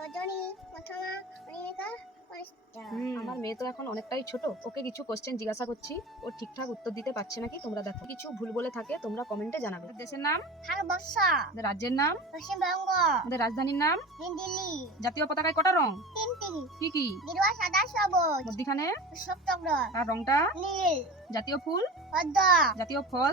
রজনী, প্রথমা, অনিমিকা, অনিষ্টা। আমার মেয়ে তো এখন অনেকটাই ছোট, ওকে কিছু কোশ্চেন জিজ্ঞাসা করছি, ও ঠিকঠাক উত্তর দিতে পারছে নাকি তোমরা দেখো। কিছু ভুল বলে থাকে তোমরা কমেন্টে জানাবে। আমাদের দেশের নাম, ভারতবর্ষ, আমাদের রাজ্যের নাম, পশ্চিমবঙ্গ, আমাদের রাজধানীর নাম, দিল্লি, জাতীয় পতাকায় কটা রং, তিনটি, কি কি, গেরুয়া, সাদা, সবুজ, মধ্যিখানে সপ্তগ্র, তার রংটা, নীল, জাতীয় ফুল, পদ্ম, জাতীয় ফল,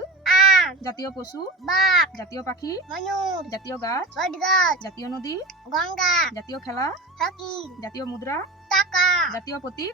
আম, জাতীয় পশু, বাঘ, জাতীয় পাখি, ময়ূর, জাতীয় গাছ, বটগাছ, জাতীয় নদী, গঙ্গা, জাতীয় খেলা, হকি, জাতীয় মুদ্রা, টাকা, জাতীয় প্রতীক।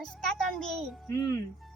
অষ্টাতম্বী।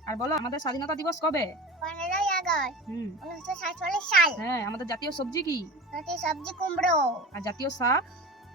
আর বলো আমাদের স্বাধীনতা দিবস কবে? 15ই আগস্ট হুম 1947 সাল। হ্যাঁ, আমাদের জাতীয় সবজি কি? রতি সবজি কুমড়ো, আর জাতীয় শাক?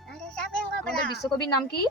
রতি শাকের আমাদের গোবরা, বিশ্বকবির নাম কি?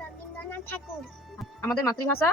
রবীন্দ্রনাথ ঠাকুর। আমাদের মাতৃভাষা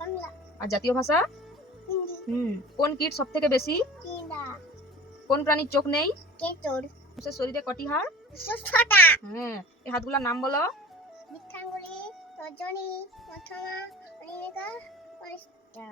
বাংলা, আর জাতীয় ভাষা? হিন্দি, কোন কীট সব থেকে বেশি? চীনা, কোন প্রাণীর চোখ নেই? কেতুর, মানুষের শরীরে কটি হাড়? সুস্থতা। হ্যাঁ, এই হাতগুলোর নাম বলো। বৃক্ষাঙ্গুলি, রজনী, প্রথমা, অনিমিকা, অনিষ্টা।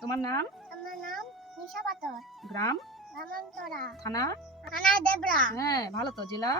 তোমার নাম? আমার নাম নিশা পাথর। গ্রাম? রামন্তরা, থানা? থানা দেবরা, হ্যাঁ, ভালো তো। জেলা?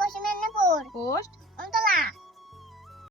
পশ্চিম মেদিনীপুর, পোস্ট? অন্তর